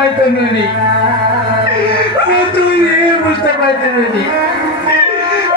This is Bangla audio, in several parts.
পাইতো নি তুই বুঝতে পাইতো নি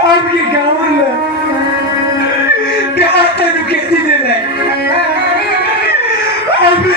আমি কি কেমন না হাতটা ঢুকে দিতে নাই আমি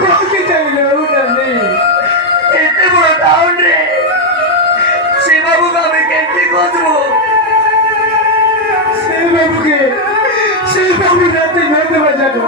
করতে চাইলে ওটা নেই এতে বড় টাউন রে সে বাবুকে আমি কেটে করবো সে বাবু রাতে নয়তো বাজানো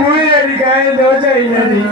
মহিলারি গায়ে দেওয়া যায় না রে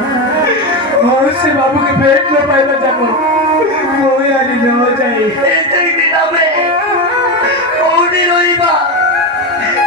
সে বাবুকে পেট না পাইবা যাবো মহিলারি দেওয়া যায় এটাই দিলামে ওনি রইবা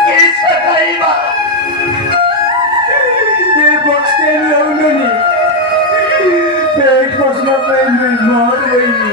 কেসটা খাইবা এ বক্সে লৌনি পেট কসমা পাইবে মর হইনি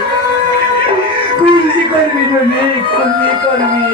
কুলি করবি নি কুলি করবি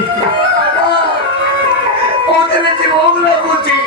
ওদের জীবন না বুঝি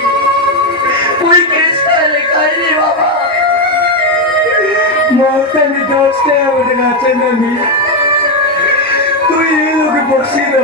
তুই কেসটা খাইনি বাবা মরতানি দোষটা ওদের আছে নি তুই এই লোকে বসি না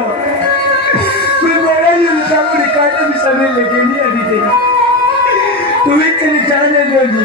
তুই বড় সামনে কাটা সামনে লেগে নিয়ে দিতে তুই তেরি জানে নি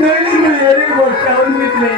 নইলে তুই এর বড় টাউন ভিতরে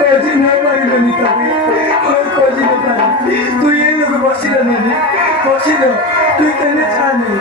কোজি না পারি নি তবে কোজি না পারি তুই এই লোকে বসি না নি বসি না তুই তেনে জানে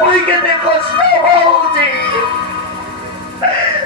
Hoy que te costó hoy,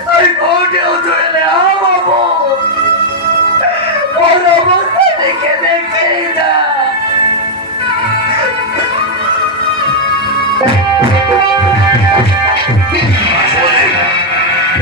ay coño duele amo, por lo menos de que te queda.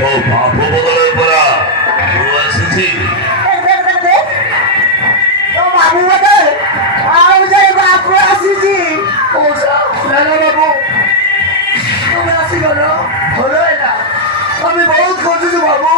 Oh, babu botol pora, buat sih. Oh, babu botol, aku jadi babu asisi. Oh, salah babu. তুমি আসি গেল হলো এটা আমি বহুত খুঁজেছি বাবু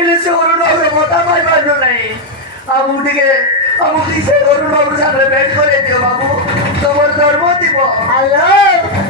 ইলিশে অরুণ বাবুর মোটা পাই পারলো নাই আমুটিকে সে অরুণ বাবুর সামনে বেট করে দিও বাবু তোমার ধর্ম দিব হ্যালো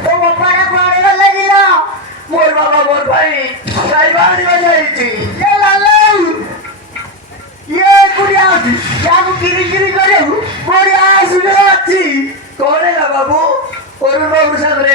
তোমার পাড়া করে লাগিল মোর বাবা মোর ভাই তাই বাড়ি বাজাইছি লালো ইয়ে কুড়িয়া আছি যাবো কিরি কিরি করে পড়িয়া শুনে যাচ্ছি করে না বাবু অরুণ বাবুর সামনে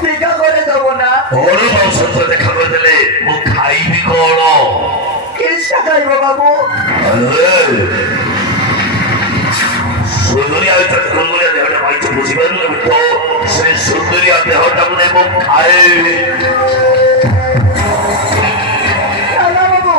টিকা করে দেবো না অরুণ বাবুর সাথে দেখা করে দিলে ও খাইবি কোন কেসটা খাইব বাবু সুন্দরিয়া সুন্দরিয়া দেহটা পাইছে বুঝি পারল তো সে সুন্দরিয়া দেহটা মনে ও খায় বাবু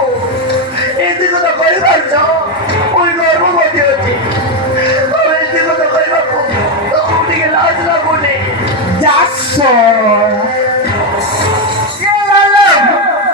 এদিকে তো করে পারছ ওই গর্ভবতী হচ্ছে এদিকে তো করে বাবু তখন দিকে লাজ লাগুনে যাচ্ছ লালো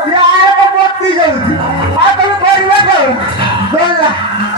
ইয়ার বত্তি যাଉଛି আর তুমি করিবা তো গল্লা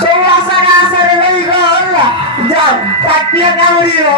সব আসারে আসারে লই গল্লা যাও কাটিয়া কামড়িও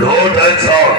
নো টেনশন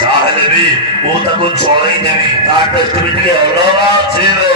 চাহলে भी वो तक চড়াই দেবি তার টেস্ট মিটলে অলরা ছেড়ে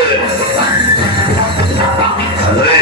আরে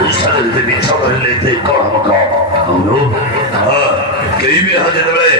উসারে তে বিছা করলে তে কড়া মকা আমনো হ্যাঁ কেই भी হাজে দেবে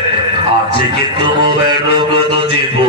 আজকে কিন্তু বেড়ো তো জিতবো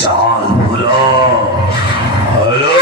চাল ভুলো হ্যালো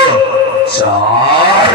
চাল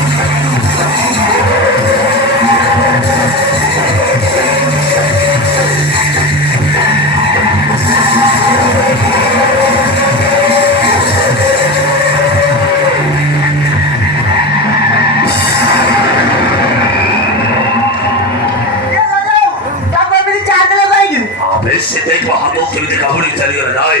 পৃথিবীতে কাবুলি চালিয়ে যায়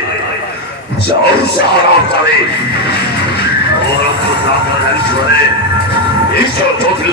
যাও সাহারা যাবে ওর নাম করে ঈশ্বর চৌধুরী